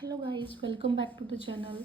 Hello guys, welcome back to the channel.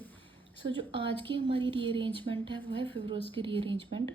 So जो आज की हमारी रीअरेंजमेंट है वो है फिब्रोस की रीअरेंजमेंट।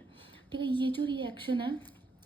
ठीक है, ये जो रिएक्शन है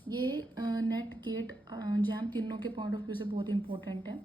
ये नेट गेट जैम तीनों के पॉइंट ऑफ व्यू से बहुत इंपॉर्टेंट है।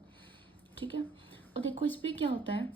ठीक है, और देखो इस पर क्या होता है।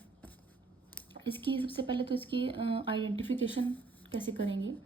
इसकी सबसे पहले तो इसकी आइडेंटिफिकेशन कैसे करेंगे।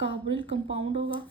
कार्बोनिल कंपाउंड होगा।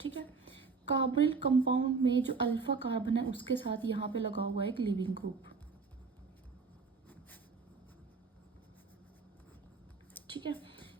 ठीक है, कार्बोनिल कंपाउंड में जो अल्फा कार्बन है उसके साथ यहाँ पे लगा हुआ है एक लिविंग ग्रुप। ठीक है,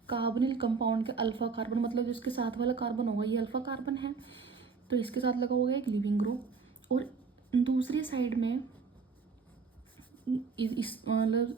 कार्बोनिल कंपाउंड के अल्फा कार्बन मतलब जो इसके साथ वाला कार्बन होगा ये अल्फा कार्बन है, तो इसके साथ लगा होगा एक लिविंग ग्रुप। और दूसरी साइड में इस मतलब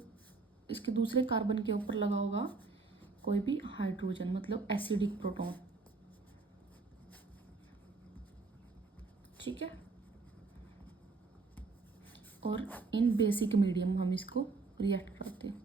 इसके दूसरे कार्बन के ऊपर लगा होगा कोई भी हाइड्रोजन मतलब एसिडिक प्रोटॉन। ठीक है, और इन बेसिक मीडियम हम इसको रिएक्ट कराते हैं।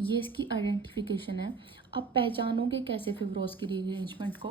ये इसकी आइडेंटिफिकेशन है। अब पहचानोगे कैसे फिब्रोस की रीअरेंजमेंट को।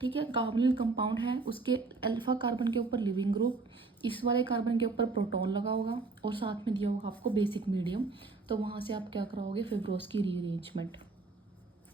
ठीक है, कार्बोनिल कंपाउंड है, उसके अल्फा कार्बन के ऊपर लिविंग ग्रुप, इस वाले कार्बन के ऊपर प्रोटॉन लगा होगा और साथ में दिया होगा आपको बेसिक मीडियम। तो वहाँ से आप क्या कराओगे, फिब्रोस की रीअरेंजमेंट।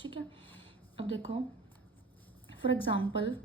ठीक है, अब देखो फॉर एग्जांपल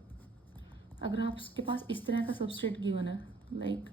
अगर आपके पास इस तरह का सबस्ट्रेट गिवन है, लाइक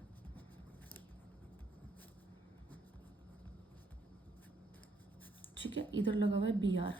ठीक है इधर लगा हुआ है Br।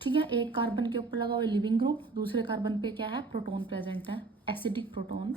ठीक है, एक कार्बन के ऊपर लगा हुआ है लिविंग ग्रुप, दूसरे कार्बन पे क्या है, प्रोटॉन प्रेजेंट है, एसिडिक प्रोटॉन,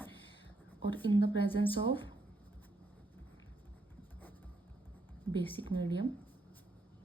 और in the presence of basic medium.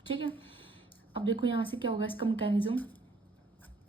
ठीक है, अब देखो यहाँ से क्या होगा इसका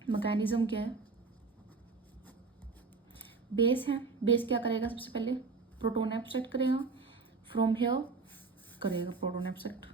मैकेनिज्म क्या है। बेस है, बेस क्या करेगा, सबसे पहले प्रोटोन एब्स्ट्रैक्ट करेगा, फ्रॉम हेयर करेगा प्रोटोन एब्स्ट्रैक्ट,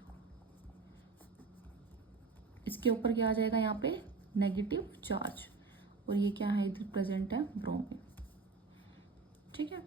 इसके ऊपर क्या आ जाएगा यहाँ पे नेगेटिव चार्ज, और ये क्या है इधर प्रेजेंट है ब्रोमीन। ठीक है,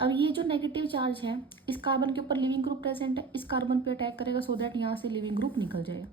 अब ये जो नेगेटिव चार्ज है इस कार्बन के ऊपर लिविंग ग्रुप प्रेजेंट है, इस कार्बन पे अटैक करेगा सो दैट यहाँ से लिविंग ग्रुप निकल जाएगा,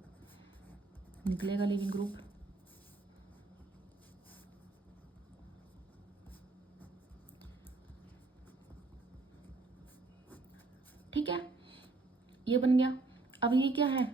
निकलेगा लिविंग ग्रुप। ठीक है, ये बन गया। अब ये क्या है,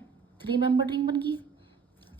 3 मेंबर रिंग बन गई।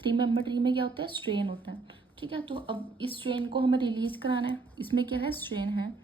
3 मेंबर रिंग में क्या होता है, स्ट्रेन होता है। ठीक है, तो अब इस स्ट्रेन को हमें रिलीज कराना है, इसमें क्या है स्ट्रेन है,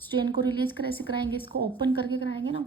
स्ट्रेन को रिलीज कैसे कराएंगे, इसको ओपन करके कराएंगे ना।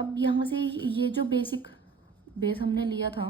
अब यहाँ से ये जो बेस हमने लिया था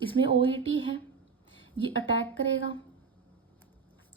इसमें OET है, ये अटैक करेगा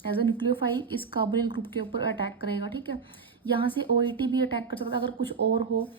एज अ न्यूक्लियोफाइल, इस कार्बोनिल ग्रुप के ऊपर अटैक करेगा। ठीक है, यहाँ से OET भी अटैक कर सकता है अगर कुछ और हो,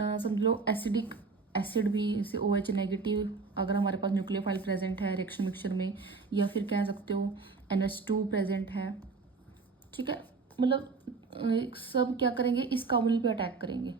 समझ लो एसिडिक एसिड भी, जैसे OH नेगेटिव अगर हमारे पास न्यूक्लियोफाइल प्रेजेंट है रिएक्शन मिक्सचर में, या फिर कह सकते हो NH2 प्रेजेंट है। ठीक है, मतलब सब क्या करेंगे, इस कार्बोनिल पे अटैक करेंगे।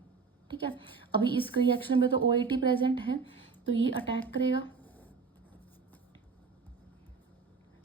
ठीक है, अभी इस रिएक्शन में तो OET प्रेजेंट है तो ये अटैक करेगा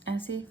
ऐसे।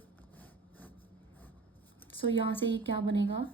सो यहाँ से ये क्या बनेगा,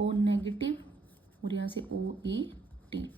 O नेगेटिव, और यहाँ से OET।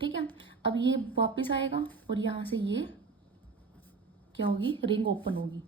ठीक है, अब ये वापस आएगा और यहाँ से ये क्या होगी, रिंग ओपन होगी।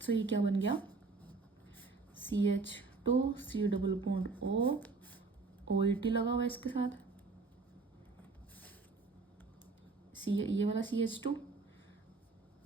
सो ये क्या बन गया, CH2 C double bond O, OET लगा हुआ है इसके साथ, ये वाला CH2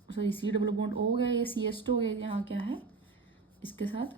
sorry C double bond O हो गया, ये CH2 हो गया, यहाँ क्या है इसके साथ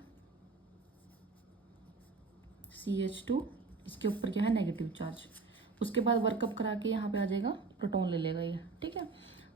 CH2, इसके ऊपर क्या है नेगेटिव चार्ज। उसके बाद वर्कअप करा के यहाँ पे आ जाएगा प्रोटॉन ले लेगा ये। ठीक है,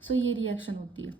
सो ये रिएक्शन होती है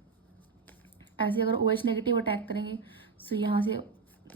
ऐसे। अगर OH नेगेटिव अटैक करेंगे सो यहाँ से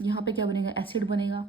यहाँ पे क्या बनेगा, एसिड बनेगा।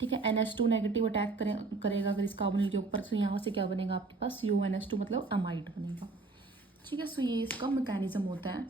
ठीक है, NH2 नेगेटिव अटैक करेगा अगर इस कार्बोनिल के ऊपर, सो यहाँ से क्या बनेगा आपके पास CONH2 मतलब अमाइड बनेगा। ठीक है, सो ये इसका मैकेनिज्म होता है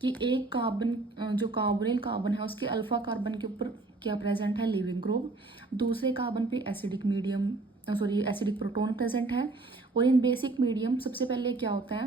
कि एक कार्बन जो कार्बोनिल कार्बन है उसके अल्फा कार्बन के ऊपर क्या प्रेजेंट है, लिविंग ग्रुप, दूसरे कार्बन पे acidic medium sorry acidic proton present है, और इन बेसिक मीडियम सबसे पहले क्या होता है,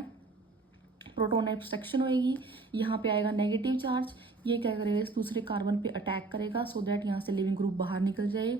प्रोटॉन एब्स्ट्रैक्शन होएगी, यहाँ पे आएगा नेगेटिव चार्ज, ये क्या करेगा इस दूसरे कार्बन पे अटैक करेगा सो दैट यहाँ से लिविंग ग्रुप बाहर निकल जाए,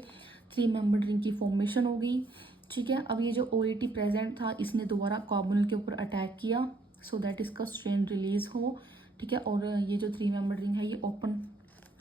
3 मेंबर रिंग की फॉर्मेशन होगी। ठीक है, अब ये जो OET प्रेजेंट था इसने दोबारा कार्बोनिल के ऊपर अटैक किया सो दैट इसका स्ट्रेन रिलीज हो। ठीक है, और ये जो 3 मेंबर रिंग है ये ओपन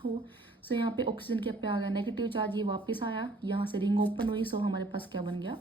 हो। सो यहाँ पे ऑक्सीजन के पे आ गया नेगेटिव चार्ज, ये वापस आया, यहाँ से रिंग ओपन हुई, सो हमारे पास क्या बन गया,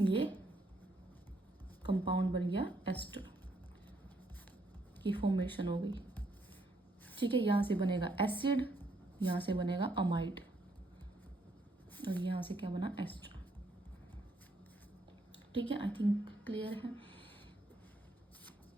ये कंपाउंड बन गया एस्टर की फॉर्मेशन हो गई। ठीक है, यहाँ से बनेगा एसिड, यहाँ से बनेगा अमाइड, और यहाँ से क्या बना एस्टर। ठीक है, आई थिंक क्लियर है।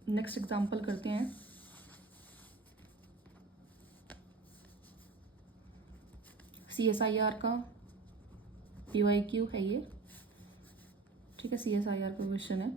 नेक्स्ट एग्जांपल करते हैं। CSIR का PYQ है ये। ठीक है, CSIR का क्वेश्चन है।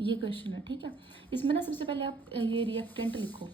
ये क्वेश्चन है। ठीक है, इसमें ना सबसे पहले आप ये रिएक्टेंट लिखो,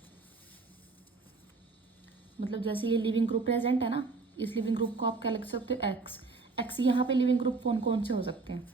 मतलब जैसे ये लिविंग ग्रुप प्रेजेंट है ना, इस लिविंग ग्रुप को आप क्या लिख सकते हो, एक्स। एक्स यहाँ पे लिविंग ग्रुप कौन कौन से हो सकते हैं।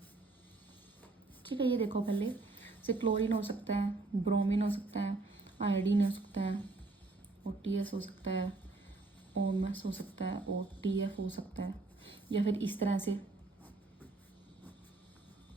ठीक है, ये देखो पहले से क्लोरीन हो सकता है, ब्रोमीन हो सकता है, आयोडीन हो सकता है, OTS हो सकता है, OMS हो सकता है, OTF हो सकता है, या फिर इस तरह से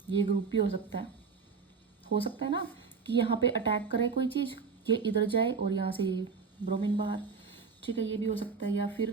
ये ग्रुप भी हो सकता है ना कि यहाँ पे अटैक करे कोई चीज़, ये इधर जाए और यहाँ से ये ब्रोमीन बाहर। ठीक है, ये भी हो सकता है, या फिर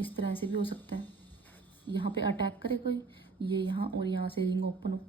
इस तरह से भी हो सकता है, यहाँ पे अटैक करे कोई, ये यहाँ और यहाँ से रिंग ओपन हो।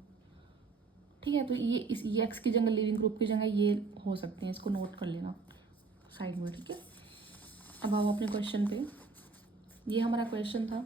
ठीक है, तो ये एक्स की जगह, लिविंग ग्रुप की जगह ये हो सकते हैं, इसको नोट कर लेना साइड में। ठीक है, अब आओ अपने क्वेश्चन पे। ये हमारा क्वेश्चन था,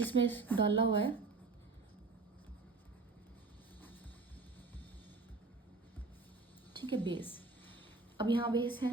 इसमें डाला हुआ है ठीक है बेस। अब यहाँ बेस है,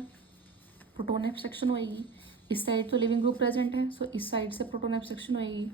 प्रोटोन एब्स्ट्रक्शन होएगी, इस साइड तो लिविंग ग्रुप प्रेजेंट है, सो इस साइड से प्रोटोन एब्स्ट्रक्शन होएगी,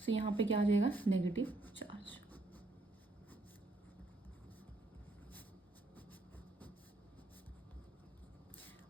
सो यहाँ पे क्या आ जाएगा, नेगेटिव चार्ज।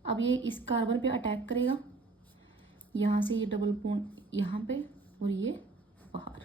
अब ये इस कार्बन पे अटैक करेगा, यहाँ से ये डबल बॉन्ड यहाँ पे और ये बाहर।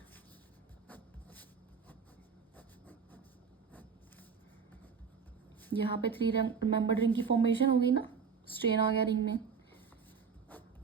यहाँ पे 3 मेंबर्ड रिंग की फॉर्मेशन हो गई ना, स्ट्रेन आ गया रिंग में।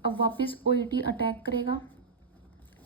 अब वापस OET अटैक करेगा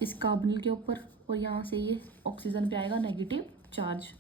इस कार्बोनिल के ऊपर, और यहाँ से ये ऑक्सीजन पे आएगा नेगेटिव चार्ज।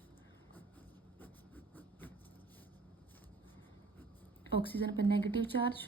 ऑक्सीजन पे negative charge,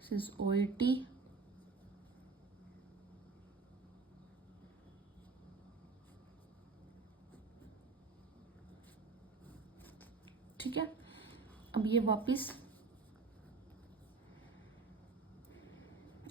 this is OET। ठीक है, अब ये वापस,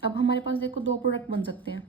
अब हमारे पास देखो 2 प्रोडक्ट बन सकते हैं,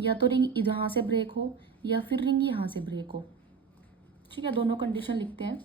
या तो रिंग यहाँ से ब्रेक हो या फिर रिंग यहाँ से ब्रेक हो। ठीक है, दोनों कंडीशन लिखते हैं।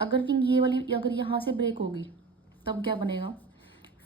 अगर रिंग ये वाली अगर यहाँ से ब्रेक होगी तब क्या बनेगा,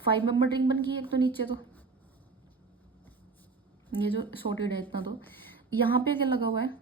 5 मेंबर रिंग बन गई एक तो नीचे, तो ये जो सॉर्टेड है इतना, तो यहाँ पे क्या लगा हुआ है,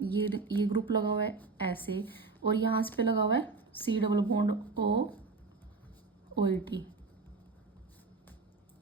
ये ग्रुप लगा हुआ है ऐसे, और यहाँ पे लगा हुआ है C double bond OET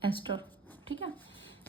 ester. ठीक है,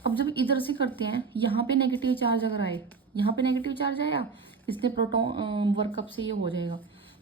अब जब इधर से करते हैं, यहाँ पे नेगेटिव चार्ज अगर आए, यहाँ पे नेगेटिव चार्ज आया, इसने प्रोटॉन वर्कअप से ये हो जाएगा।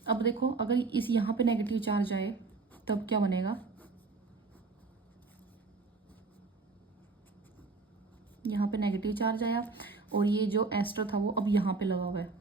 अब देखो अगर इस यहाँ पे नेगेटिव चार्ज आए तब क्या बनेगा, यहाँ पे नेगेटिव चार्ज आया और ये जो एस्टर था वो अब यहाँ पे लगा हुआ है।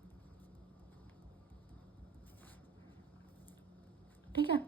ठीक है,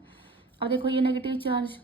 अब देखो ये नेगेटिव चार्ज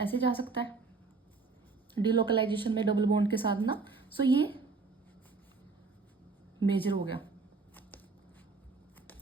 ऐसे जा सकता है डिलोकलाइजेशन में डबल बॉन्ड के साथ ना, सो ये मेजर हो गया,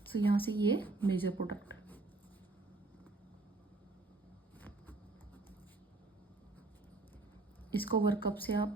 सो यहाँ से ये मेजर प्रोडक्ट। इसको वर्कअप से आप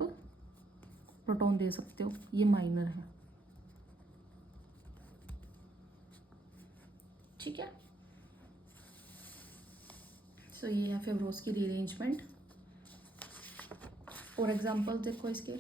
प्रोटॉन दे सकते हो, ये माइनर है। ठीक है, सो ये है फेब्रोस की रीअरेंजमेंट। और एग्जांपल्स देखो इसके,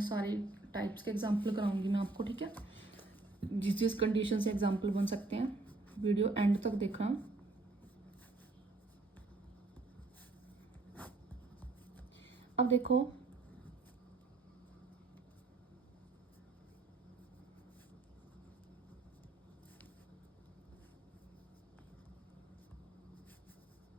सारे टाइप्स के एग्जांपल कराऊंगी मैं आपको। ठीक है, जिस जिस कंडीशन से एग्जांपल बन सकते हैं, वीडियो एंड तक देखना। अब देखो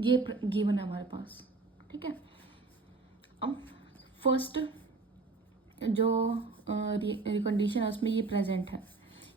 ये गिवन है हमारे पास, ठीक है। अब फर्स्ट जो कंडीशन है उसमें ये प्रेजेंट है।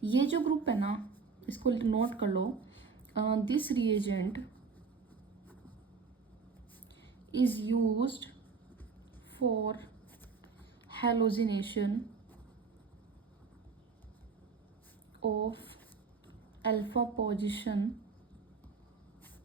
ये जो ग्रुप है ना, इसको नोट कर लो, this reagent is used for halogenation of alpha position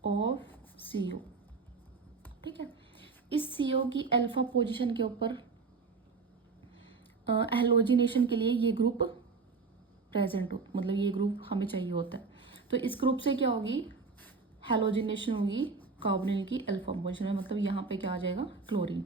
of CO, ठीक है। इस CO की अल्फा पोजीशन के ऊपर हैलोजिनेशन के लिए ये ग्रुप प्रेजेंट हो, मतलब ये ग्रुप हमें चाहिए होता है। तो इस ग्रुप से क्या होगी, हैलोजिनेशन होगी कार्बोनिल की अल्फा पोजीशन में, मतलब यहाँ पे क्या आ जाएगा, क्लोरीन,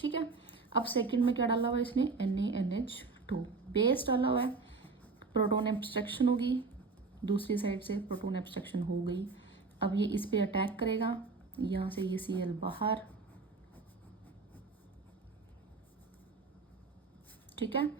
ठीक है। अब सेकंड में क्या डाला हुआ है इसने, NaNH2 बेस डाला हुआ है, प्रोटॉन एब्स्ट्रैक्शन होगी, दूसरी साइड से प्रोटॉन एब्स्ट्रैक्शन हो गई। अब ये इस पे अटैक करेगा, यहाँ से ये Cl बाहर, ठीक है।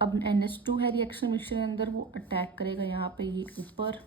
अब NH2 है रिएक्शन मिक्सचर के अंदर, वो अटैक करेगा यहाँ पे, ये ऊपर,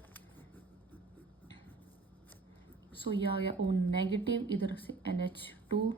सो ये आ गया O नेगेटिव, इधर से NH2।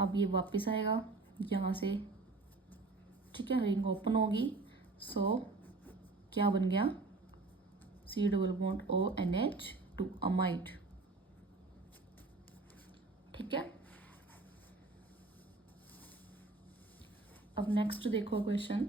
अब ये वापस आएगा यहाँ से, ठीक है, रिंग ओपन होगी, सो क्या बन गया, C double bond ONH2 amide, ठीक है। अब नेक्स्ट देखो क्वेश्चन,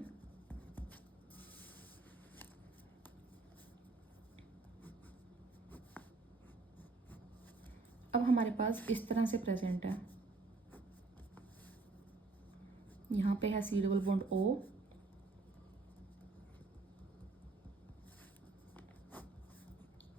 अब हमारे पास इस तरह से प्रेजेंट है, यहाँ पे है C double bond O,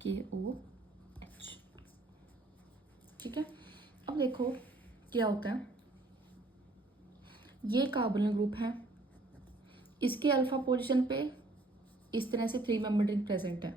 KOH, ठीक है। अब देखो क्या होता है, ये कार्बोनिल ग्रुप है, इसके अल्फा पोजीशन पे इस तरह से 3 मेंबर रिंग प्रेजेंट है,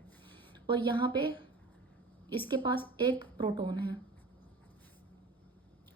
और यहाँ पे इसके पास एक प्रोटॉन है,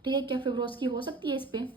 ठीक है। क्या फेब्रोस्की हो सकती है इस पे,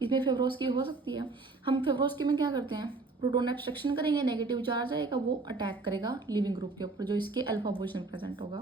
इसमें फेब्रोस्की हो सकती है। हम फेब्रोस्की में क्या करते हैं, प्रोटॉन एब्स्ट्रैक्शन करेंगे, नेगेटिव चार्ज आएगा, वो अटैक करेगा लिविंग ग्रुप के ऊपर जो इसके अल्फा पोजीशन प्रेजेंट होगा।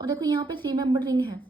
अब देखो यहाँ पे 3 मेंबर रिंग है,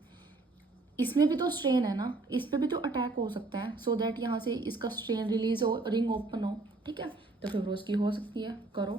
इसमें भी तो स्ट्रेन है ना, इस पे भी तो अटैक हो सकता है, सो दैट यहाँ से इसका स्ट्रेन रिलीज हो, रिंग ओपन हो, ठीक है। तो फेब्रोस्की हो सकती है, करो,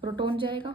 प्रोटॉन जाएगा,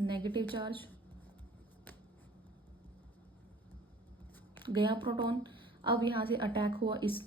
नेगेटिव चार्ज गया प्रोटॉन, अब यहाँ से अटैक हुआ इस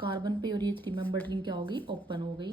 कार्बन पे, और ये 3 मेंबर रिंग क्या होगी, ओपन हो गई।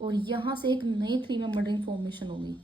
और यहाँ से एक नई 3 मेंबर रिंग फॉर्मेशन हो गई,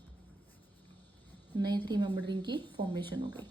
नई 3 मेंबर रिंग की फॉर्मेशन हो गई,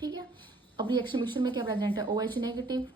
ठीक है। अब रिएक्शन मिक्सचर में क्या प्रेजेंट है, OH नेगेटिव,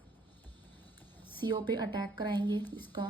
CO पे अटैक कराएंगे इसका,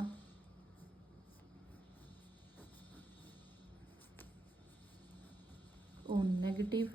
O negative,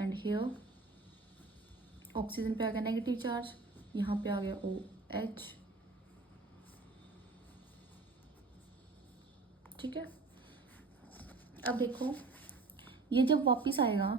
and here oxygen पे आ गया नेगेटिव चार्ज, यहाँ पे आ गया OH, ठीक है। अब देखो ये जब वापस आएगा,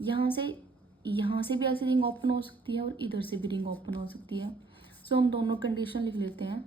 यहाँ से भी ऐसी रिंग ओपन हो सकती है, और इधर से भी रिंग ओपन हो सकती है। सो हम दोनों कंडीशन लिख लेते हैं,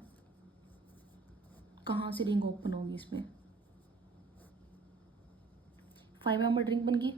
कहाँ से रिंग ओपन होगी इसमें, 5 मेंबर रिंग बन गई,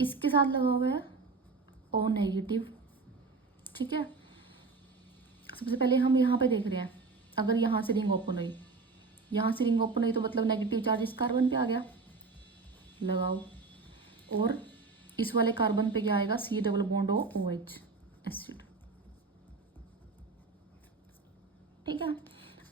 इसके साथ लगा हुआ है O नेगेटिव, ठीक है। सबसे पहले हम यहाँ पे देख रहे हैं, अगर यहाँ से रिंग ओपन हुई, यहाँ से रिंग ओपन हुई तो मतलब नेगेटिव चार्ज इस कार्बन पे आ गया, लगाओ, और इस वाले कार्बन पे क्या आएगा, C double bond OH acid, ठीक है।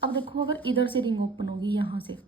अब देखो अगर इधर से रिंग ओपन होगी, यहाँ से,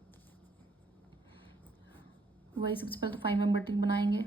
वही सबसे पहले तो 5 मेंबर रिंग बनाएंगे,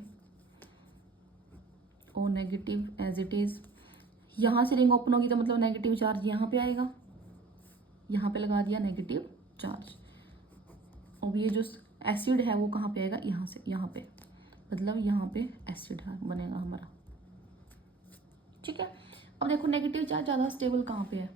O negative as it is, यहाँ से रिंग ओपन होगी तो मतलब नेगेटिव चार्ज यहाँ पे आएगा, यहाँ पे लगा दिया नेगेटिव चार्ज, और ये जो एसिड है वो कहाँ पे आएगा, यहाँ से, यहाँ पे, मतलब यहाँ पे एसिड बनेगा हमारा, ठीक है। अब देखो नेगेटिव चार्ज ज़्यादा स्टेबल कहाँ पे है,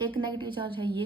एक नेगेटिव चार्ज है ये,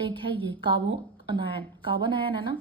एक है ये कार्बन आयन है ना।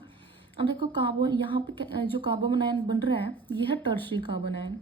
अब देखो कार्बन यहाँ पे जो कार्बन आयन बन रहा है, ये है टर्शरी कार्बन आयन,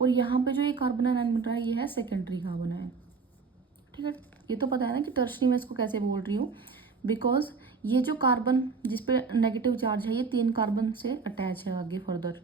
और यहाँ पे जो ये कार्बन आयन मिल रहा है ये है सेकेंडरी कार्बन आयन। ठीक है, ये तो पता है ना कि टर्शरी मैं इसको कैसे बोल रही हूँ, बिकॉज ये जो कार्बन जिस पे नेगेटिव चार्ज है ये 3 कार्बन से अटैच है आगे फर्दर,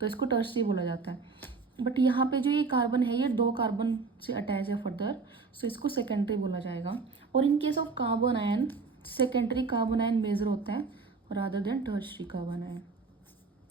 तो इसको टर्शरी बोला जाता है। बट यहाँ पे जो ये कार्बन है ये 2 कार्बन से अटैच है फर्दर, सो इसको सेकेंडरी बोला जाएगा। और in case of carbon ion secondary carbon ion major होता है rather than tertiary carbon ion.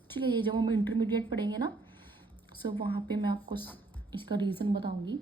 ठीक है, ये जब हम इंटरमीडिएट पढ़ेंगे ना, सो वहाँ पे मैं आपको इसका रीज़न बताऊँगी।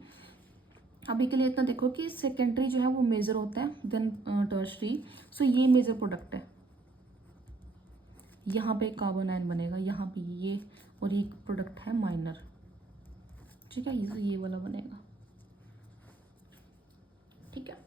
अभी के लिए इतना देखो कि सेकेंडरी जो है वो मेजर होता है देन टर्शरी। सो ये मेजर प्रोडक्ट है, यहाँ पे कार्बन आयन बनेगा, यहाँ पे ये, और ये प्रोडक्ट है माइनर। ठीक है, ये वाला बनेगा। ठीक है,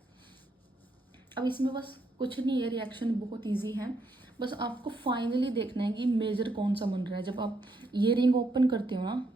अब इसमें बस कुछ नहीं है, रिएक्शन बहुत इजी है। बस आपको फाइनली देखना है कि मेजर कौन सा बन रहा है। जब आप ये रिंग ओपन करते हो ना,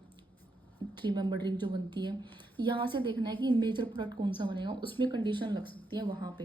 3 मेंबर रिंग जो बनती है, यहाँ से देखना है कि मेजर प्रोडक्ट कौन सा बनेगा, उसमें कंडीशन लग सकती है वहाँ पे।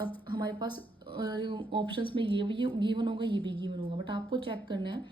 अब हमारे पास ऑप्शंस में ये भी गिवन होगा, ये भी गिवन होगा, बट आपको चेक करना है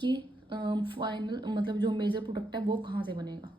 कि फाइनल मतलब जो मेजर प्रोडक्ट है वो कहाँ से बनेगा।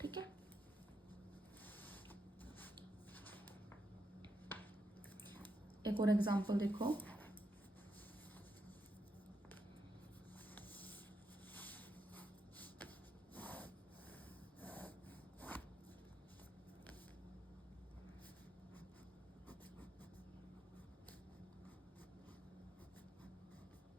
ठीक है, एक और एग्जांपल देखो।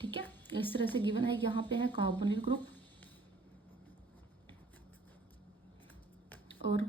ठीक है, इस तरह से गिवन है। यहाँ पे है कार्बोनिल ग्रुप और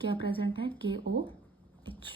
क्या प्रेजेंट है, KOH।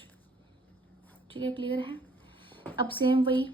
ठीक है, क्लियर है। अब सेम वही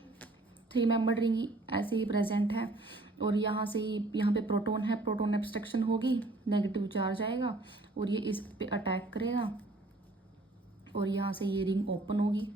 3 मेंबर रिंग ऐसे ही प्रेजेंट है, और यहाँ से ही यहाँ पे प्रोटॉन है, प्रोटॉन एब्स्ट्रक्शन होगी, नेगेटिव चार्ज आएगा और ये इस पे अटैक करेगा, और यहाँ से ये रिंग ओपन होगी।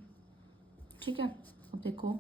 ठीक है, अब देखो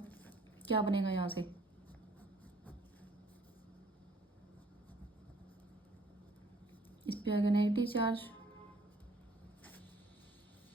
क्या बनेगा यहाँ से, इस पे आएगा नेगेटिव चार्ज,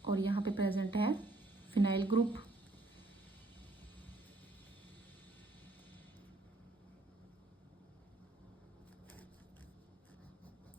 और यहाँ पे प्रेजेंट है फिनाइल ग्रुप,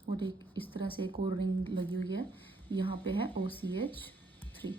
और एक इस तरह से एक और रिंग लगी हुई है, यहाँ पे है OCH3।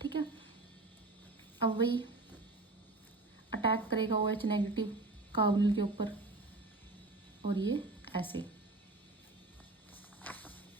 ठीक है, अब वही अटैक करेगा OH नेगेटिव कार्बोनिल के ऊपर, और ये ऐसे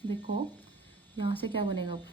देखो यहाँ से क्या बनेगा। अब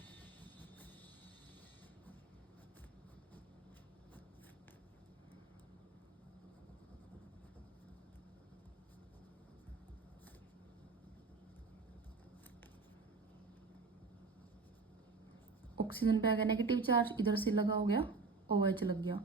ऑक्सीजन पे आ गया नेगेटिव चार्ज, इधर से लगा हो गया OH लग गया।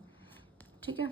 ठीक है,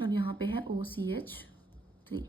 और यहाँ पे है OCH3।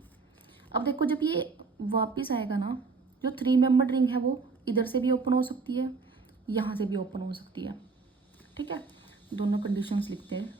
अब देखो जब ये वापस आएगा ना, जो 3 मेंबर रिंग है वो इधर से भी ओपन हो सकती है, यहाँ से भी ओपन हो सकती है। ठीक है, दोनों कंडीशंस लिखते हैं।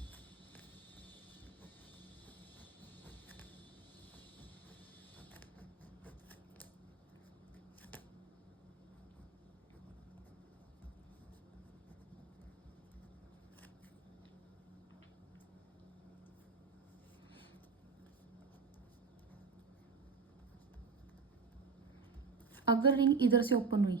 अगर रिंग इधर से ओपन हुई,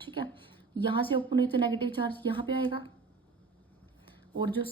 ठीक है, यहाँ से ओपन हुई तो नेगेटिव चार्ज यहाँ पे आएगा, और जो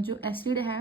जो एसिड है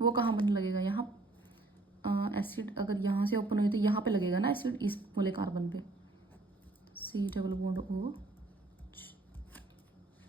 वो कहाँ बन लगेगा, यहाँ। एसिड अगर यहाँ से ओपन हुई तो यहाँ पे लगेगा ना एसिड, इस वाले कार्बन पे, C डबल बॉन्ड O।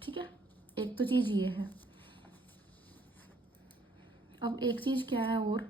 ठीक है, एक तो चीज़ ये है। अब एक चीज़ क्या है और,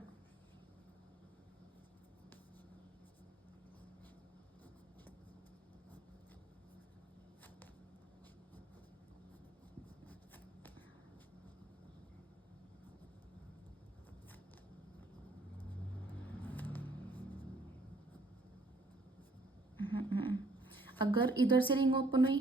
अगर इधर से रिंग ओपन हुई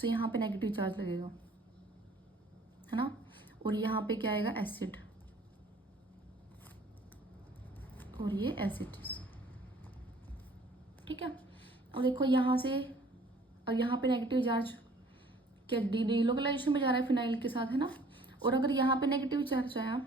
तो यहाँ पे नेगेटिव चार्ज लगेगा, है ना, और यहाँ पे क्या आएगा, एसिड, और ये एसिड, ठीक है। और देखो यहाँ से, और यहाँ पे नेगेटिव चार्ज क्या डीलोकलाइजेशन में जा रहा है फिनाइल के साथ, है ना। और अगर यहाँ पे नेगेटिव चार्ज आया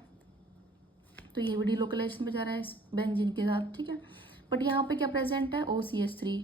तो ये भी डीलोकलाइजेशन में जा रहा है बेंजीन के साथ, ठीक है। बट यहाँ पे क्या प्रेजेंट है, OCH3,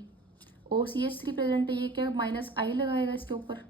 OCH3 प्रेजेंट है, ये क्या -I लगाएगा इसके ऊपर,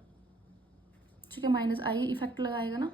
ठीक है, -I इफेक्ट लगाएगा ना।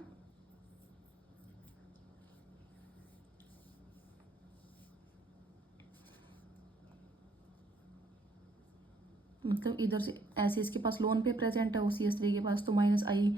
मतलब इधर से ऐसे इसके पास लोन पे प्रेजेंट है OCH3 के पास, तो -I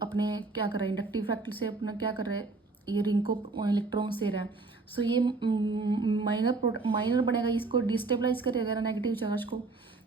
अपने क्या कर रहा है, इंडक्टिव इफेक्ट से अपना क्या कर रहा है, ये रिंग को इलेक्ट्रॉन्स दे रहा है। सो ये माइनर बनेगा, इसको डिस्टेबलाइज करेगा नेगेटिव चार्ज को।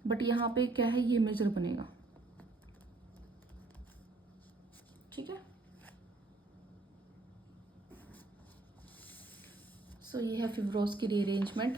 बट यहाँ पे क्या है, ये मेजर बनेगा, ठीक है। सो ये है फिब्रोस की रीअरेंजमेंट।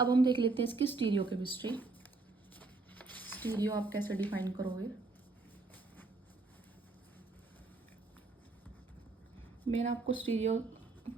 अब हम देख लेते हैं इसकी स्टीरियो केमिस्ट्री। स्टीरियो आप कैसे डिफाइन करोगे। मैंने आपको स्टीरियो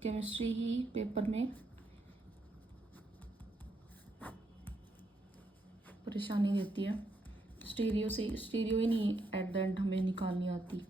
केमिस्ट्री ही पेपर में परेशानी देती है, स्टीरियो से, स्टीरियो ही नहीं एट द एंड हमें निकालनी आती।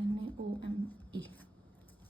NaOMe,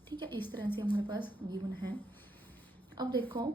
ठीक है, इस तरह से हमारे पास गिवन है। अब देखो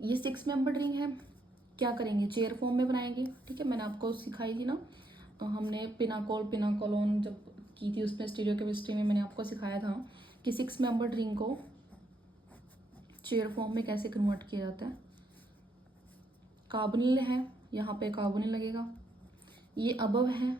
ये 6 मेंबर रिंग है, क्या करेंगे, चेयर फॉर्म में बनाएंगे, ठीक है। मैंने आपको सिखाई थी ना, हमने पिनाकोलोन जब की थी उसमें स्टीरियो केमिस्ट्री में मैंने आपको सिखाया था कि 6 मेंबर रिंग को चेयर फॉर्म में कैसे कन्वर्ट किया जाता है। कार्बोनिल है, यहाँ पे कार्बोनिल लगेगा, ये अबव है,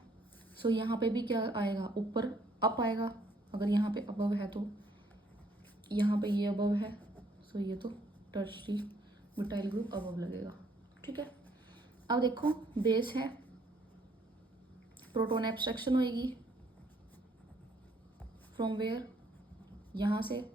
सो यहाँ पे भी क्या आएगा, ऊपर अप आएगा। अगर यहाँ पे अबव है तो यहाँ पे ये अबव है, सो ये तो टर्शरी मिटाइल ग्रुप अबव लगेगा, ठीक है। अब देखो बेस है, प्रोटोन एब्स्ट्रैक्शन होएगी फ्रॉम वेयर, यहाँ से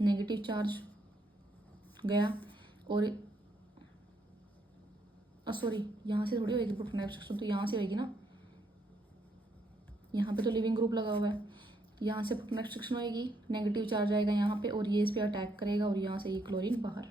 नेगेटिव चार्ज गया, और सॉरी यहाँ से थोड़ी होएगी प्रोटोन एब्स्ट्रैक्शन, तो यहाँ से होएगी ना, यहाँ पे तो लिविंग ग्रुप लगा हुआ है, यहाँ से प्रोटोन एब्स्ट्रैक्शन होएगी, नेगेटिव चार्ज आएगा यहाँ पे, और ये इस पे अटैक करेगा, और यहाँ से ये क्लोरीन बाहर,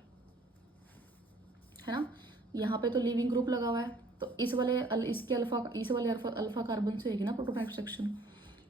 है ना। यहाँ पे तो लिविंग ग्रुप लगा हुआ है, तो इस वाले अल्फा कार्बन से होगी ना प्रोटोन एब्स्ट्रैक्शन।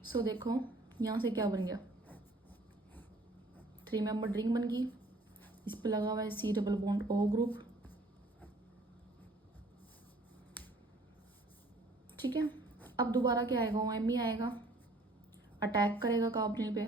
सो देखो यहाँ से क्या बन गया, 3 मेंबर रिंग बन गई, इस पे लगा हुआ है C double bond O group, ठीक है। अब दोबारा क्या आएगा, OMe आएगा, अटैक करेगा कार्बोनिल पे,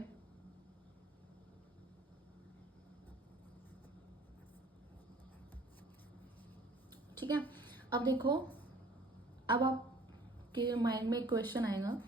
ठीक है। अब देखो, अब आपके माइंड में एक क्वेश्चन आएगा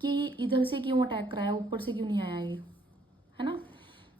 कि इधर से क्यों अटैक कराया, ऊपर से क्यों नहीं आया ये, है ना।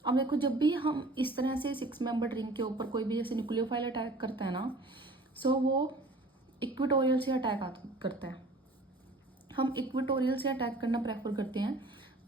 अब देखो जब भी हम इस तरह से 6 मेंबर रिंग के ऊपर कोई भी जैसे न्यूक्लियोफाइल अटैक करता है ना, सो वो इक्वेटोरियल से अटैक करता है। हम इक्वेटोरियल से अटैक करना प्रेफर करते हैं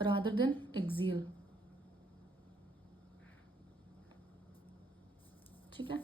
रादर देन एक्सियल, ठीक है।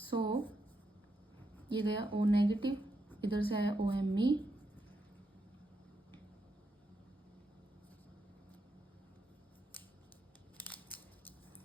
सो ये गया O नेगेटिव, इधर से आया OMe,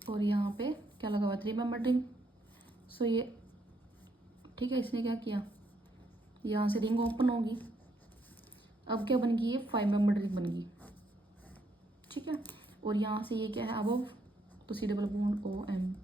और यहाँ पे क्या लगा हुआ, 3 मेंबर रिंग। सो ये ठीक है, इसने क्या किया, यहाँ से रिंग ओपन होगी, अब क्या बन गई, ये 5 मेंबर रिंग बन गई, ठीक है। और यहाँ से ये क्या है, अबव, तो C double bond OMe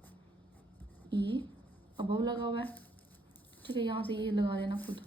above लगा हुआ है, ठीक है। यहाँ से ये लगा देना खुद,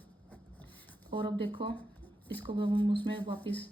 और अब देखो इसको हम उसमें वापस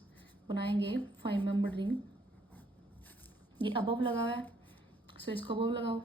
बनाएंगे 5 मेंबर रिंग, ये अबव लगा हुआ है, सो इसको अबव लगाओ,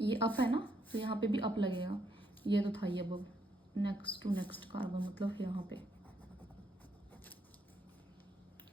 ये अप है ना, तो यहाँ पे भी अप लगेगा, ये तो था ये above, next to next carbon मतलब यहाँ पे,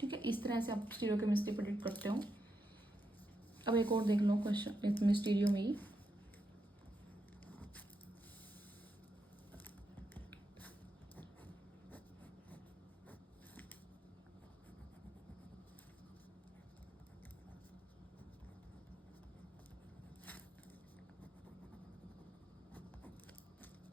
ठीक है। इस तरह से आप स्टीरियो केमिस्ट्री प्रेडिक्ट करते हो। अब एक और देख लो क्वेश्चन इसमें स्टीरियो में ही,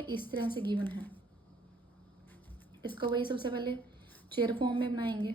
है, इस तरह से गिवन है। इसका वही सबसे पहले चेयर फॉर्म में बनाएंगे।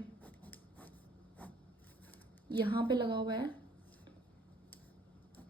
यहाँ पे लगा हुआ है,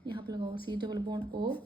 यहाँ पे लगा हुआ C double bond O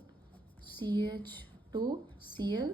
CH2Cl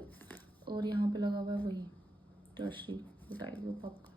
और यहाँ पे लगा हुआ है वही टर्शरी बुटाइल ग्रुप आपका।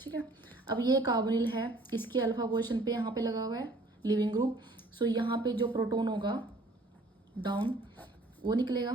ठीक है, अब ये कार्बोनिल है, इसके अल्फा पोजीशन पे यहाँ पे लगा हुआ है लिविंग ग्रुप। सो यहाँ पे जो प्रोटॉन होगा डाउन वो निकलेगा,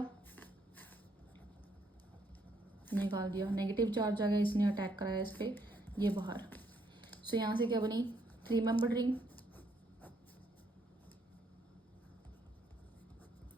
निकाल दिया, नेगेटिव चार्ज आ गया, इसने अटैक कराया इस पर, ये बाहर। सो यहाँ से क्या बनी 3 मेंबर्ड रिंग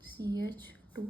CH2।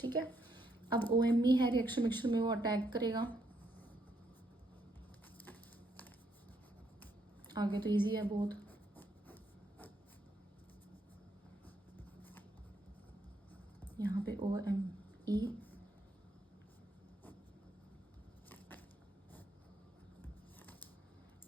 ठीक है, अब OMe है रिएक्शन मिक्सचर में, वो अटैक करेगा। आगे तो इजी है बहुत। यहाँ पे OMe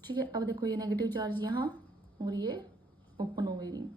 ठीक है। अब देखो ये नेगेटिव चार्ज यहाँ और ये ओपन हो गई रिंग।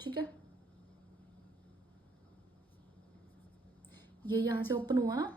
ठीक है, ये यहाँ से ओपन हुआ ना,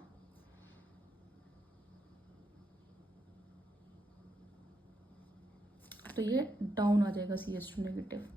तो ये डाउन आ जाएगा CH2 नेगेटिव।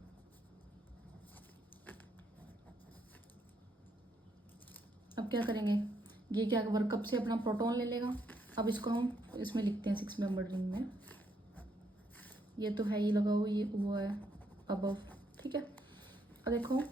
अब क्या करेंगे, ये क्या वर्कअप से अपना प्रोटॉन ले लेगा। अब इसको हम इसमें लिखते हैं 6 मेंबर्ड रिंग में। ये तो है ही लगा हुआ, ये वो है अबव। ठीक है, अब देखो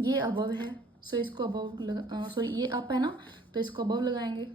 ये अबव है, सो इसको अबव लगा, सॉरी ये अप है ना, तो इसको अबव लगाएंगे।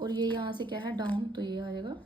और ये यहाँ से क्या है डाउन, तो ये आ जाएगा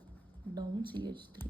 डाउन CH3।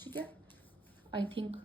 ठीक है, आई थिंक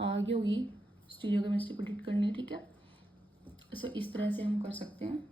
आगे होगी स्टीरियो केमिस्ट्री प्रिडिक्ट करनी। ठीक है, सो इस तरह से हम कर सकते हैं।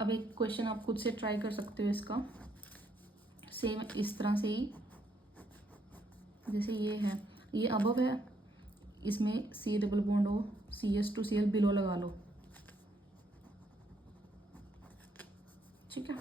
अब एक क्वेश्चन आप खुद से ट्राई कर सकते हो इसका, सेम इस तरह से ही, जैसे ये है, ये अबव है, इसमें C डबल बॉन्ड हो CH2Cl बिलो लगा लो। ठीक है,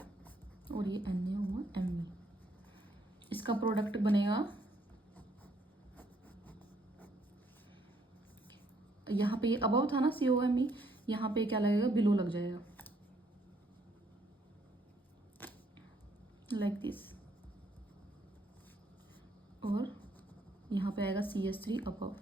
और ये Na हुआ Me, इसका प्रोडक्ट बनेगा, यहाँ पे ये अबव था ना COMe, यहाँ पे क्या लगेगा बिलो लग जाएगा, लाइक दिस। और यहाँ पे आएगा CH3 अबव,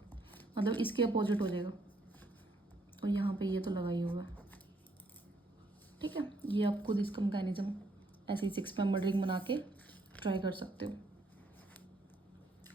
मतलब इसके अपोजिट हो जाएगा। और यहाँ पे ये तो लगा ही होगा। ठीक है, ये आप खुद इसका मैकेनिज्म ऐसे ही 6 मेंबर रिंग बना के ट्राई कर सकते हो।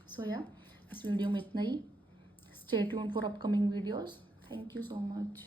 सो या इस वीडियो में इतना ही। Stay tuned for upcoming videos. Thank you so much.